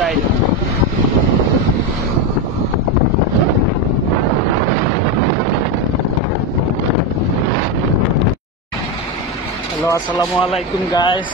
তাই হ্যালো, আসসালামু আলাইকুম গাইস,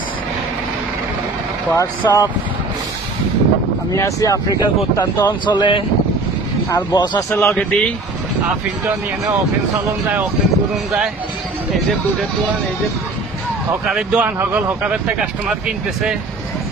হোয়াটসঅ্যাপ। আমি আছি আফ্রিকার প্রত্যন্ত অঞ্চলে, আর বস আছে লগে দি আফিনটা নিয়ে অফিন চালন যায়, অফিন করুন যায়। এই যে দুধের দোয়ান, এই যে হকারের দোয়ান, সকল হকারের থেকে কাস্টমার কিনতেছে।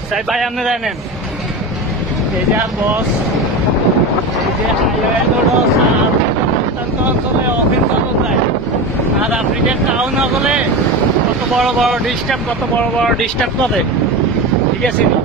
চাই ভাই আপনি জানেন, এই যে আর বস, এই যে হাইওয়ে প্রত্যন্ত অঞ্চলে অফিন চালন যায়। আর আফ্রিকার টাউন হলে কত বড় বড় ডিস্টার্ব করে, ঠিক আছে নি?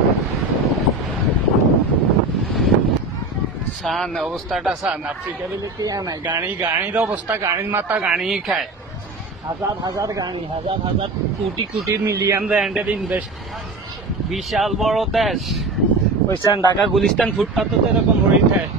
সান অবস্থাটা সান আফ্রিকা দিলে কি নাই, গাড়ির অবস্থা, গাড়ির মাথা গাড়ি খায়। হাজার গাড়ি, হাজার কোটি মিলিয়ন র্যান্ডের ইনভেস্ট, বিশাল বড় দেশ। ওইখান ঢাকা গুলিস্তান ফুটপাথ তো এরকম হয়ে খায়।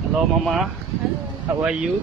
হ্যালো মামা, how are you?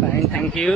Fine, thank you.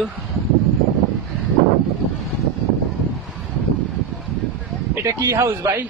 এটা কি হাউস ভাই?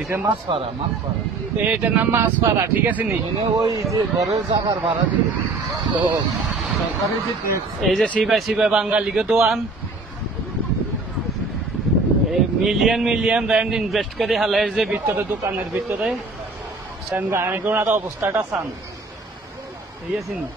এটা মাছপাড়া। এটার নাম মাছপাড়া, ঠিক আছে নি? ওই যে ঘরের জায়গার ভাড়া দিবে। তো সরকারি যে ট্যাক্স, এই যে সিপাই বাঙালিকে দোয়ান, মিলিয়ন র্যান্ড ইনভেস্ট করে হালের যে ভিতরে, দোকানের ভিতরে গাড়ি ঘোড়ার অবস্থাটা চান, ঠিক আছে নি?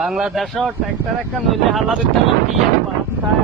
বাংলাদেশও ট্র্যাক্টর একটা নইলে হালা দিতে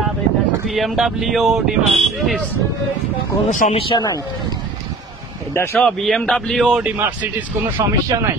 আর এই দেশ BMW, Audi, Mercedes, কোনো সমস্যা নাই। এই দেশ BMW, Audi, Mercedes কোনো সমস্যা নাই,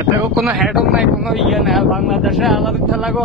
এতে কোনো হেডও নাই, কোনো ইয়ে নাই। আর বাংলাদেশে হালা দিতে লাগো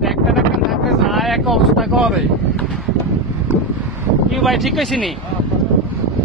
ট্র্যাক্টর একটা থাকলে যায় এক অবস্থা করে। কি ভাই ঠিক আছে নি?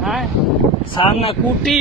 হ্যাঁ, সান না কোটি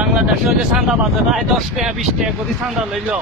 বাংলাদেশে যে চান্দা বাজে প্রায় 10 টাকা 20 টাকা করে চান্দা লইল।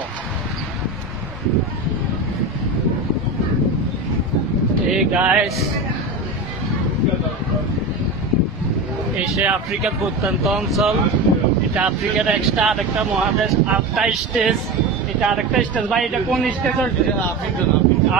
এই গাইস, এই সে আফ্রিকার প্রত্যন্ত অঞ্চল। এটা আফ্রিকার এক্সট্রা আরেকটা মহাদেশ, 8টা স্টেজ। এটা আরেকটা স্টেজ ভাই, এটা কোন স্টেজ?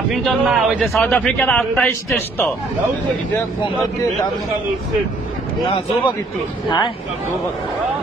আফিনটন না, ওই যে সাউথ আফ্রিকার 8টা স্টেজ। তো হ্যাঁ,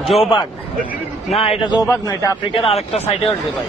জোবাগ না, এটা জোবাগ না, এটা আফ্রিকার আরেকটা সাইডে উঠবে ভাই।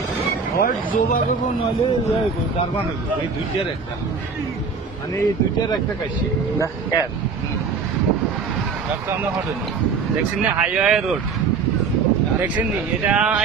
এই দুইটার একটা, মানে এই দুইটার একটা কাশি দেখছেন না, হাইওয়ে রোড দেখছেন নি?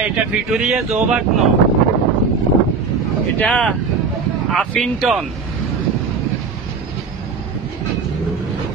এটা ভিক্টোরিয়া জোবাগ ন, এটা আফিনটন।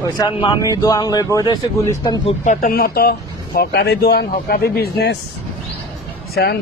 ওইখান মামি দোয়ান লই বইছে গুলিস্তান ফুটপাথের মতো, হকারি দোয়ান, হকারি বিজনেস, সান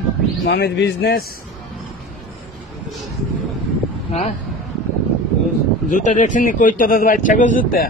মামির বিজনেস। হ্যাঁ, জুতা দেখছেন নি? কই তোর বাচ্চা গো জুতা?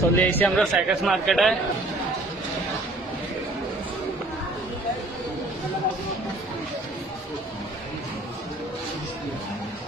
চলে এসেছি আমরা সাইকাস মার্কেটে।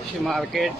সে মার্কেট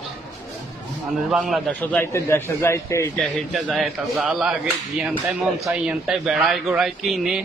মানুষ বাংলাদেশও যাইতে, দেশে যাইতে, এইটা হেটা যায়, তা যা লাগে জিয়ানতাই মন চাই ইয়ানতাই বেড়াই গোড়াই কিনে।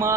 মা